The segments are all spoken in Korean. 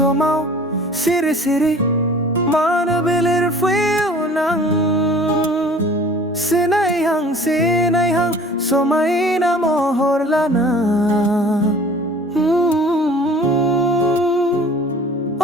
somau siri mana belir fuyo nang sinay hang somay na mohor lana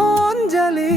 onjali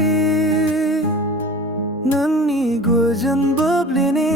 nani gujan bublini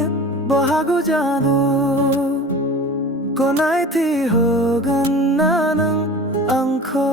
bahagu jadu Gonaithi hogan nanang angko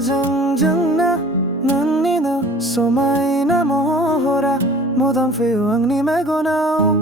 정정나 눈이너 소마이나 모호라 모던 feeling 말고 나오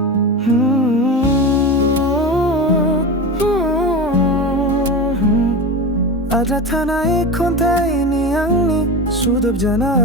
아자타나이 콘타이니 양니 수덥잖아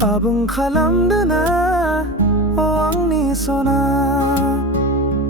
아붕 칼람드나 오왕니 소나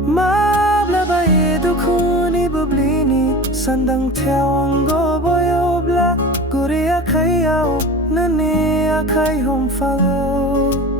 마블라바이도 쿠니 부블리니 산당 태왕고 보여블라 구리야 카이야오 나니야 카이 홈파고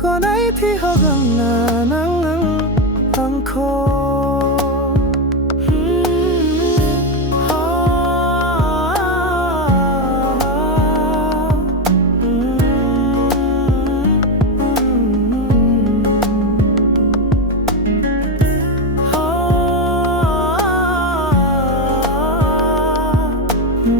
Gonaithi hogan nanang angko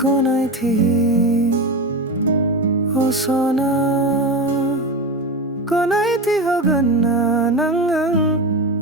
Gonaithi Osona Gonaithi hogan nanang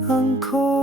angko